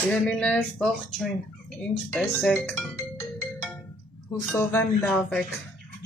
Սիրելիներ, ողջույն, ինչպես եք, հուսով եմ լավ եք,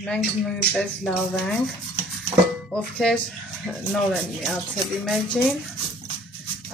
մենք նույնպես լավ ենք, ովքեր նոր են միացել իմ էջին,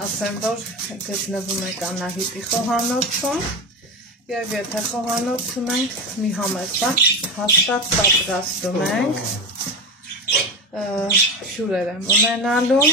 ասեմ, որ գտնվում եք Անահիտի խոհանոցում, և եթե խոհանոցում ենք, մի համեղ բան հաստատ պատրաստում ենք, հյուրեր եմ ունենալու,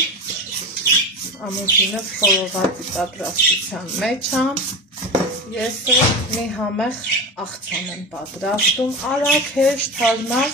ամուսինս խորովածի պատրաստության մեջ եմ, ես մի համեղ աղցան եմ պատրաստում, արագ հեշտ հարմար,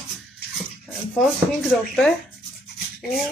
որ 5 րոպե ու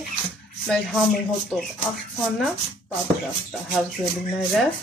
մեր համու հոտով աղցանը պատրաստ է, հարգելիներս,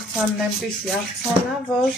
աղցանն այնպիսի աղցան է, որ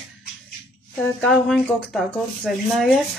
կարող ենք օգտագործել նաև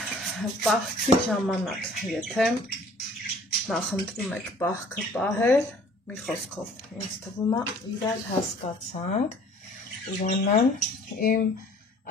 պահքի ժամանակ, եթե նախընտրում եք պահքը պահել, մի խոսքով ինձ թվում է իրար հասկացանք, ուրեմն իմ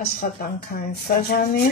աշխատանքային սեղանի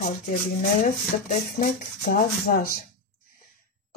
հարգելիներս կտեսնեք գազար,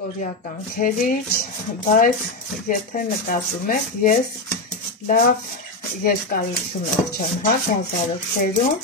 կորյական քերիչ, բայց եթե նկատում եք, ես լավ երկարությունով չեմ գազարը քերում,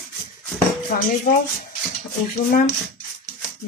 քանի որ ուզում եմ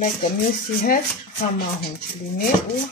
մեկը մյուսի հետ համահունչ լինի ու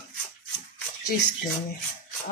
ճիշտ լինի,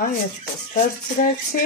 այսպես վերցրեցի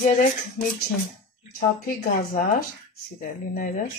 3 միջին չափի գազար, սիրելիներս,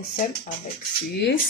այս էլ Ալեքսիս,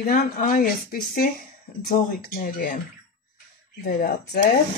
իրան այսպիսի ձողիկների եմ վերածել,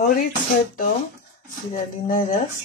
որից հետո, սիրելիներս,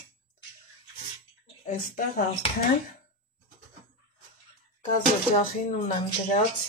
այստեղ արդեն գազօջախին ունեմ դրած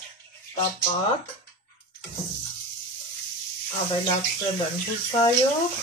տապակ, ավելացրել եմ բուսայով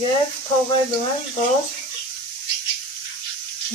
և թողելու եմ, որ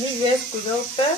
մի 2 րոպե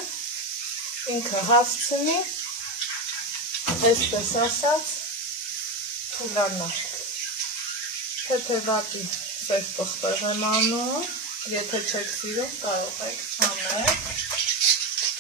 ինքը հասցնի, այսպես ասած, թուլանա։ Թեթևատի սև պղպեղ եմ անում, եթե չեք սիրում, կարող եք չանել,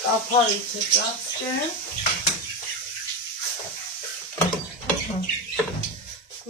կափարիչը ծածկեմ,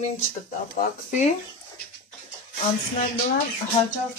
մինչ կտապակվի, անցնելու եմ հաջորդ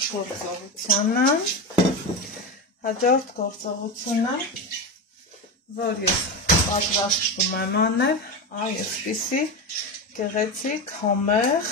գործողությունը, որ ես պատրաստում եմ անել, այսպիսի գեղեցիկ համեղ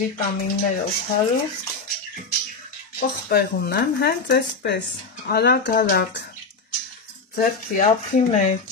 վիտամիններով հարուստ պղպեղ ունեմ, հենց այսպես արագ ձեռքի ափի մեջ,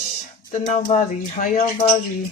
տնավարի, հայավարի,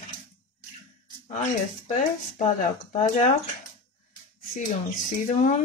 այսպես բարակ, սիրուն,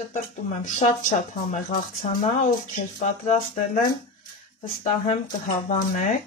կտրտում եմ շատ համեղ աղցանա, ովքեր պատրաստել են, վստահ եմ կհավանեք,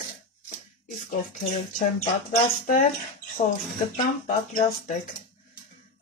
իսկ ովքեր չեն պատրաստել, խորհուրդ կտամ պատրաստեք,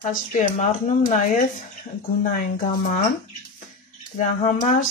հաշվի եմ առնում նաև գունային գաման, դրա համար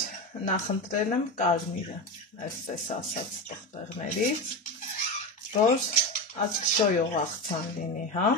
նախընտրել եմ կարմիրը, այսպես ասած պղպեղներից, որ աչքշոյող աղցան լինի, հա,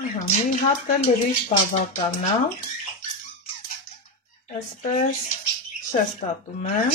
մի հատ լրիվ բավական է, այսպես շերտատում եմ,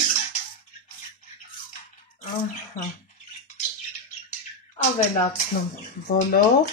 ավելացնում ոլոր,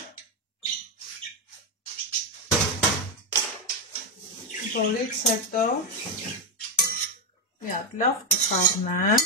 որից հետո մի հատ լավ կխառնեմ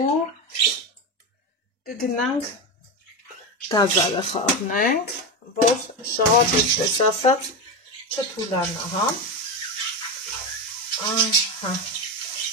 ու կգնանք գազարը խառնենք, որ շատ ինչպես ասած չթուլանա, հա,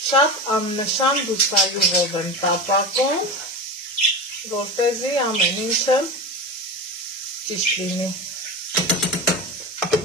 շատ աննշան բուսայյուղով եմ տապակում, որպեսզի ամեն ինչը ճիշտ լինի,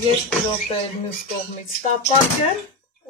2 րոպե մյուս կողմից տապակեմ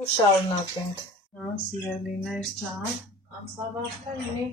ու շարունակենք, սիրելիներ ջան, անցավ արդեն մի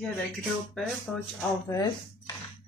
3 րոպե, ոչ ավել,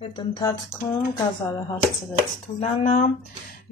այդ ընթացքում գազարը հասցրեց թուլանա,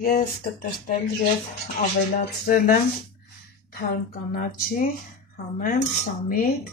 ես կտրտել և ավելացրել եմ թարմ կանաչի, համեմ, սամիտ,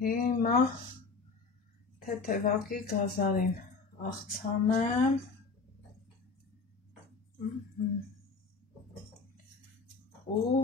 հիմա թեթևակի գազարին աղցանեմ, ու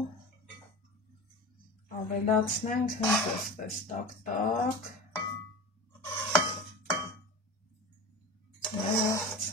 ավելացնենք հենց այսպես տակ,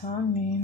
ցանին։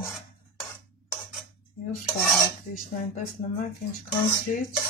Ես բաղադրիչն այն տեսնում եք ինչքան քիչ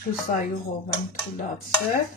հուսայուղով եմ թուլացրել,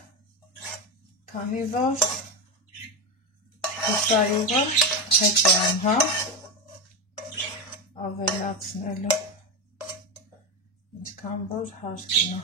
քանի որ հուսայուղը հետո եմ ավելացնելու, ինչքան որ հարկն է։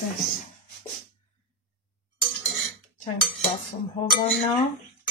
Պես չենք սասում հովանա,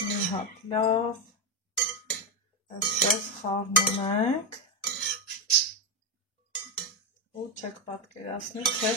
մի հատ լավ, այսպես խառնում ենք ու չեք պատկերացնի, թե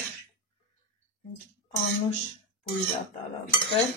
ինչ անուշ բույր է տարածվել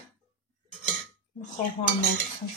խոհանոցը։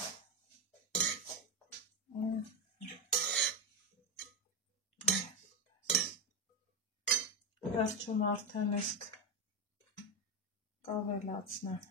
Վերջում արդեն իսկ կավելացնեմ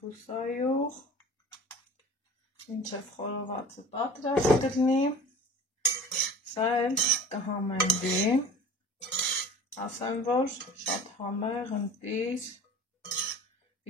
բուսայուղ, մինչև խորովածը պատրաստ լինի, սա էլ կհամեմվի, ասեմ, որ շատ համեղ, ընտիր,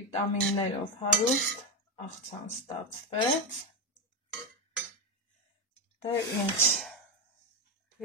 վիտամիններով հարուստ աղցան ստացվեց, դե ինչ,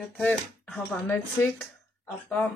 եթե հավանեցիք, ապա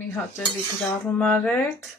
մի հաճելի գրառում արեք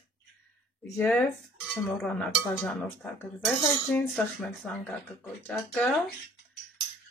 և չմոռանաք բաժանորդագրվել այդին, սեղմել զանգակը կոճակը,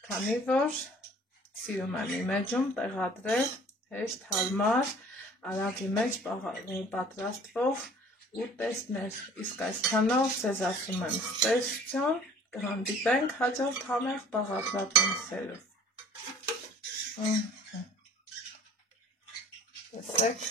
քանի որ սիրում եմ իմեջում տեղադրել հեշտ հարմար, արագի մեջ պատրաստվող ուտեստներ, իսկ այսքանով ձեզ ասում եմ ստեսություն, կհանդիպենք հաջորդ համեղ բաղադրատոմսերով։ Տեսեք,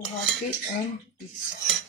ուղղակի ընտիր։